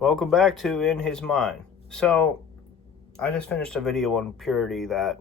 Welcome back to In His Mind. So, I just finished a video on purity that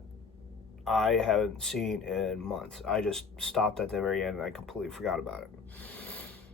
I haven't seen in months. I just stopped at the very end and I completely forgot about it.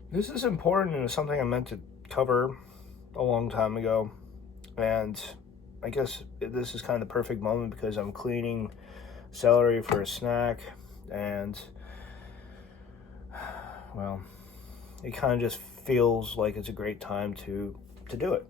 This is important and it's something I meant to cover a long time ago. And I guess this is kind of the perfect moment because I'm cleaning celery for a snack and, well, it kind of just feels like it's a great time to do it.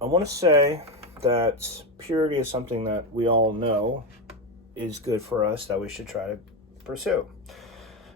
I want to say that purity is something that we all know is good for us, that we should try to pursue.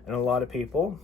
And a lot of people,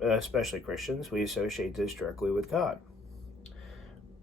especially Christians, we associate this directly with God.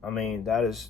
I mean, that is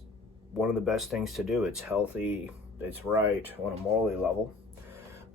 one of the best things to do. It's healthy, it's right on a morally level.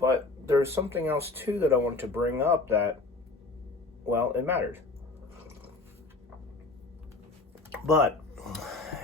But there's something else too that I want to bring up that, well, it matters. But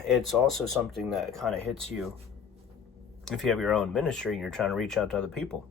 it's also something that kind of hits you if you have your own ministry and you're trying to reach out to other people.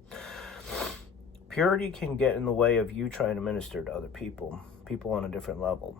Purity can get in the way of you trying to minister to other people on a different level.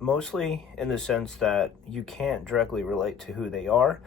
Mostly in the sense that you can't directly relate to who they are,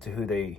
to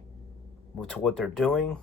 what they're doing.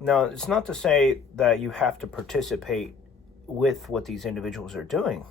Now, it's not to say that you have to participate with what these individuals are doing.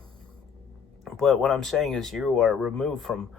But what I'm saying is you are removed from,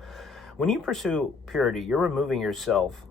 when you pursue purity, you're removing yourself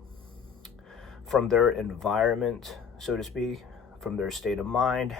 from their environment, so to speak, from their state of mind.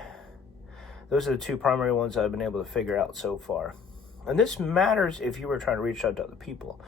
Those are the two primary ones I've been able to figure out so far. And this matters if you were trying to reach out to other people.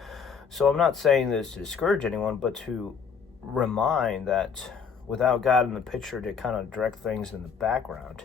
So I'm not saying this to discourage anyone, but to remind that without God in the picture to kind of direct things in the background,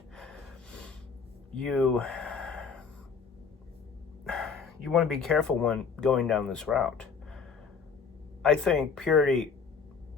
you want to be careful when going down this route. I think purity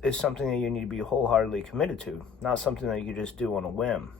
is something that you need to be wholeheartedly committed to, not something that you just do on a whim.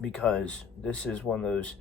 Because this is one of those,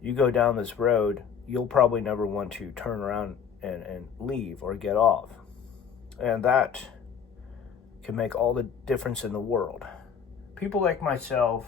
you go down this road, you'll probably never want to turn around and leave or get off. And that can make all the difference in the world. People like myself,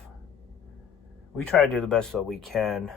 we try to do the best that we can,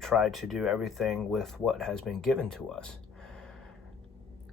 try to do everything with what has been given to us.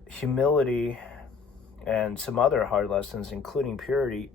Humility and some other hard lessons, including purity,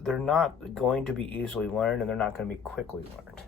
they're not going to be easily learned and they're not going to be quickly learned.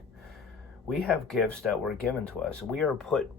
We have gifts that were given to us. We are put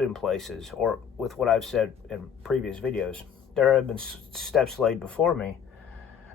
in places, or with what I've said in previous videos, there have been steps laid before me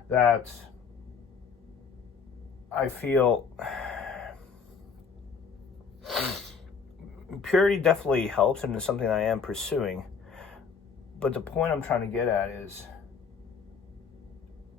that I feel purity definitely helps and is something I am pursuing. But the point I'm trying to get at is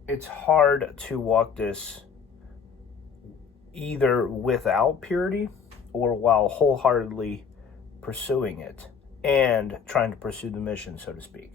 it's hard to walk this either without purity or while wholeheartedly pursuing it and trying to pursue the mission, so to speak.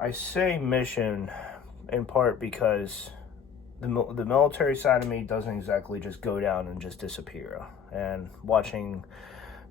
I say mission in part because the military side of me doesn't exactly just go down and just disappear. And watching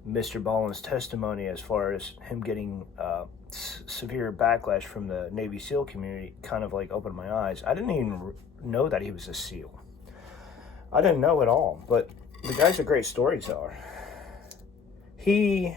Mr. Ballin's testimony as far as him getting severe backlash from the Navy SEAL community kind of like opened my eyes. I didn't even know that he was a SEAL. I didn't know at all, but the guy's a great storyteller. He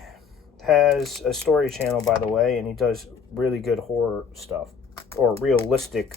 has a story channel, by the way, and he does really good horror stuff, or realistic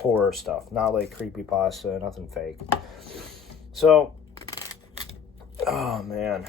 horror stuff, not like creepypasta, nothing fake. So, oh man,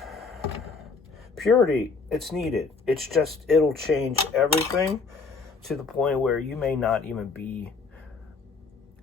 purity, it's needed. It's just, it'll change everything to the point where you may not even be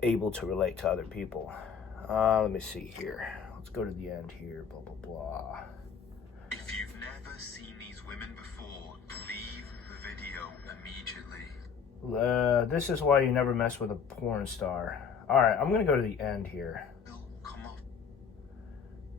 able to relate to other people. Let me see here. Let's go to the end here, blah, blah, blah. If you've never seen these women before, leave the video immediately. This is why you never mess with a porn star. Alright, I'm going to go to the end here. Come on.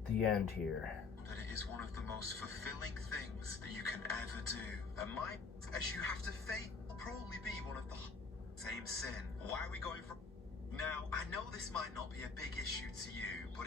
The end here. That it is one of the most fulfilling things that you can ever do. And mine, as you have to face, will probably be one of the same sin. Why are we going from... Now, I know this might not be a big issue to you, but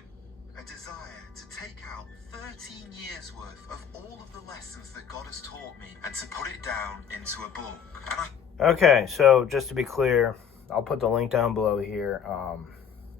a desire to take out 13 years worth of all of the lessons that God has taught me and to put it down into a book. Okay, so just to be clear, I'll put the link down below here.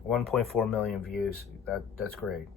1.4 million views. That's great.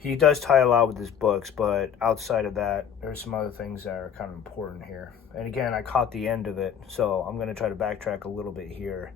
he does tie a lot with his books, but outside of that, there's some other things that are kind of important here. And again, I caught the end of it, so I'm going to try to backtrack a little bit here.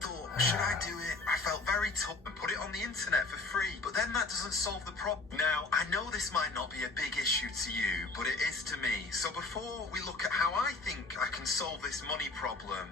Thought, should I do it? I felt very tough and put it on the internet for free, but then that doesn't solve the problem. Now, I know this might not be a big issue to you, but it is to me. So before we look at how I think I can solve this money problem,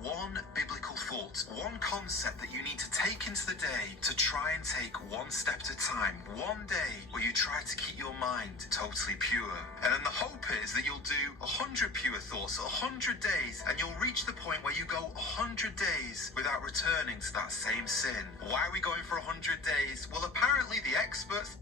one biblical thought, one concept that you need to take into the day to try and take one step at a time. One day where you try to keep your mind totally pure. And then the hope is that you'll do 100 pure thoughts, 100 days, and you'll reach the point where you go 100 days without returning to that same sin. Why are we going for 100 days? Well, apparently the experts...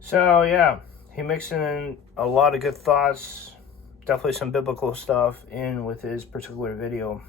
So, yeah, he mixed in a lot of good thoughts, definitely some biblical stuff in with his particular video.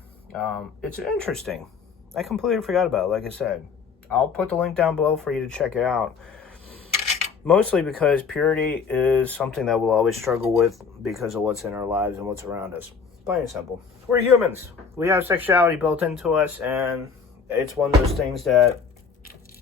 It's interesting. I completely forgot about it, like I said. I'll put the link down below for you to check it out. Mostly because purity is something that we'll always struggle with because of what's in our lives and what's around us. Plain and simple. We're humans. We have sexuality built into us, and it's one of those things that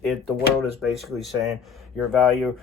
the world is basically saying your value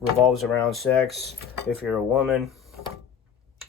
revolves around sex. If you're a woman,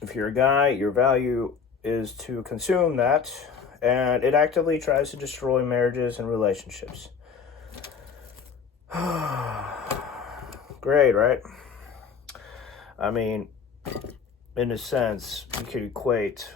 if you're a guy, your value is to consume that, and it actively tries to destroy marriages and relationships. Great, right? I mean, in a sense, you could equate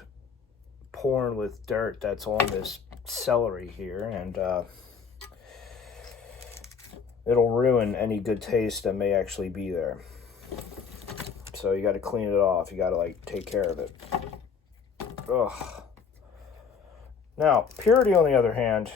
porn with dirt that's on this celery here, and it'll ruin any good taste that may actually be there. So you got to clean it off. You got to, like, take care of it. Ugh. Now, purity, on the other hand,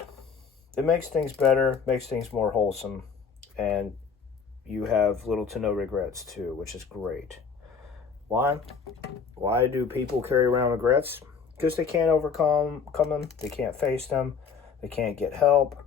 it makes things better, makes things more wholesome, and you have little to no regrets too, which is great. Why? Why do people carry around regrets? Because they can't overcome them, they can't face them, they can't get help.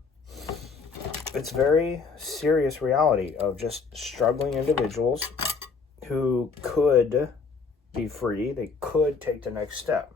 It's very serious reality of just struggling individuals who could be free, they could take the next step.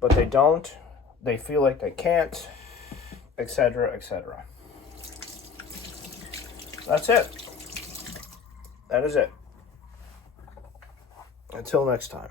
But they don't, they feel like they can't, etc., etc. That's it. That is it. Until next time.